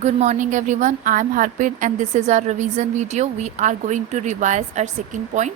Good morning everyone. I'm Harpreet and this is our revision video. We are going to revise our second point,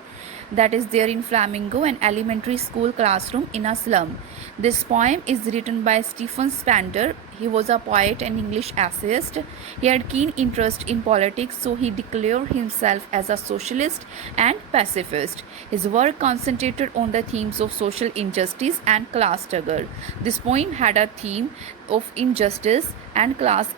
that is there in Flamingo, an elementary school classroom in a slum. This poem is written by Stephen Spender. He was a poet and English essayist. He had keen interest in politics, so he declared himself as a socialist and pacifist. His work concentrated on the themes of social injustice and class struggle. This poem had a theme of injustice and class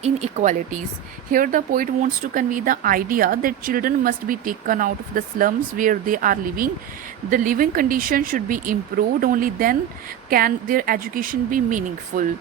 inequalities. Here, the poet wants to convey the idea that children must be taken out of the slums where they are living. The living conditions should be improved, only then can their education be meaningful.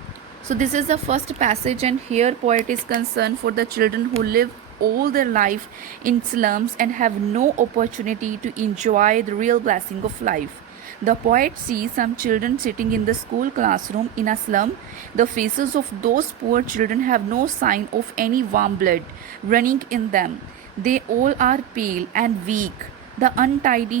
So this is the first passage, and here poet is concerned for the children who live all their life in slums and have no opportunity to enjoy the real blessing of life. The poet sees some children sitting in the school classroom in a slum. The faces of those poor children have no sign of any warm blood running in them. They all are pale and weak, the untidy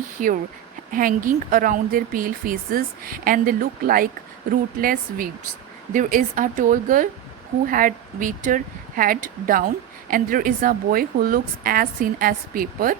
hair hanging around their pale faces, and they look like rootless weeds. There is a tall girl who had beat head down, and there is a boy who looks as thin as paper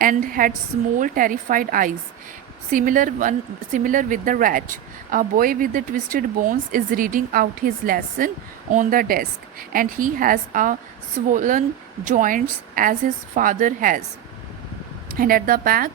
and had small terrified eyes, similar with the rat. A boy with the twisted bones is reading out his lesson on the desk, and he has a swollen joints as his father has. And at the back,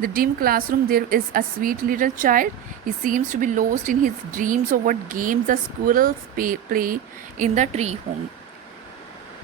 the dim classroom, there is a sweet little child. He seems to be lost in his dreams of what games the squirrels play in the tree home.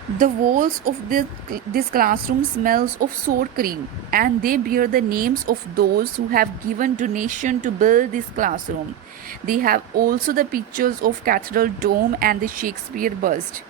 The walls of this classroom smells of sour cream, and they bear the names of those who have given donation to build this classroom. They have also the pictures of Cathedral Dome and the Shakespeare bust,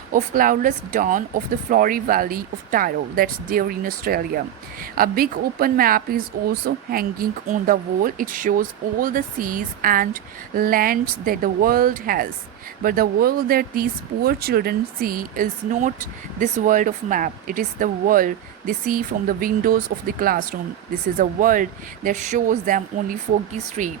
of cloudless dawn of the flowery valley of Tyrol, that's there in Australia. A big open map is also hanging on the wall. It shows all the seas and lands that the world has. But the world that these poor children see is not this world of map. It is the world they see from the windows of the classroom. This is a world that shows them only foggy street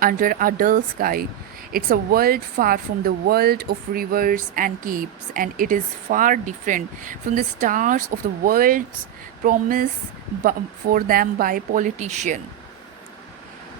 under a dull sky. It's a world far from the world of rivers and capes, and it is far different from the stars of the world's promised for them by politicians.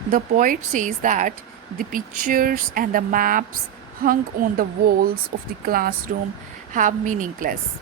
The poet says that the pictures and the maps hung on the walls of the classroom have meaningless.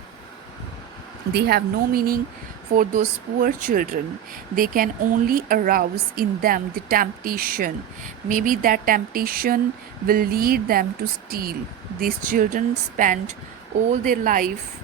They have no meaning for those poor children. They can only arouse in them the temptation. Maybe that temptation will lead them to steal. These children spend all their life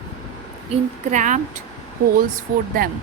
in cramped holes for them.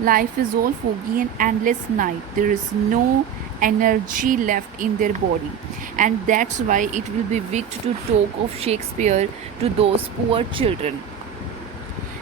Life is all foggy and endless night. There is no energy left in their body, and that's why it will be wicked to talk of Shakespeare to those poor children.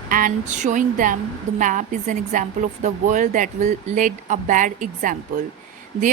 And showing them the map is an example of the world that will lead a bad example. They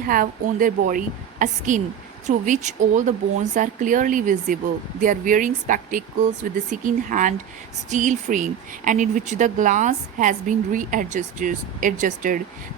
have on their body a skin through which all the bones are clearly visible. They are wearing spectacles with the second-hand steel frame, and in which the glass has been readjusted.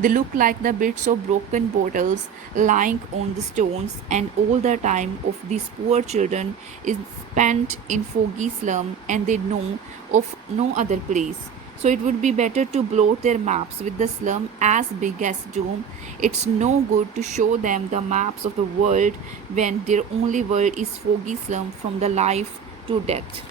They look like the bits of broken bottles lying on the stones, and all the time of these poor children is spent in foggy slum, and they know of no other place. So it would be better to blot their maps with the slum as big as Dome. It's no good to show them the maps of the world when their only world is foggy slum from the life to death.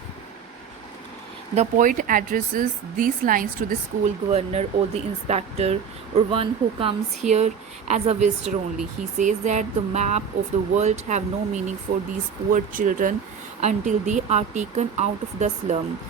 The poet addresses these lines to the school governor or the inspector or one who comes here as a visitor only. He says that the map of the world have no meaning for these poor children until they are taken out of the slum.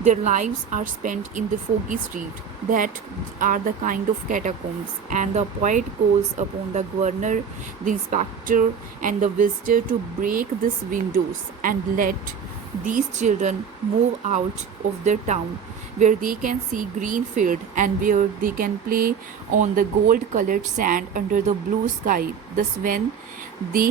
Their lives are spent in the foggy street that are the kind of catacombs, and the poet calls upon the governor, the inspector, and the visitor to break these windows and let these children move out of their town where they can see green field and where they can play on the gold colored sand under the blue sky. Thus, when they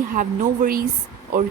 have no worries or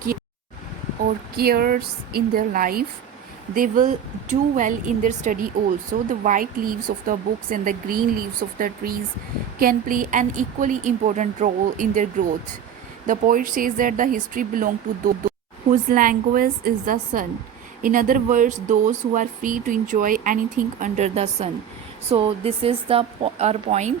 cares in their life, they will do well in their study also. The white leaves of the books and the green leaves of the trees can play an equally important role in their growth. The poet says that the history belongs to those whose language is the sun. In other words, those who are free to enjoy anything under the sun. So this is our poem,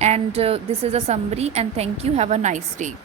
and this is a summary, and thank you. Have a nice day.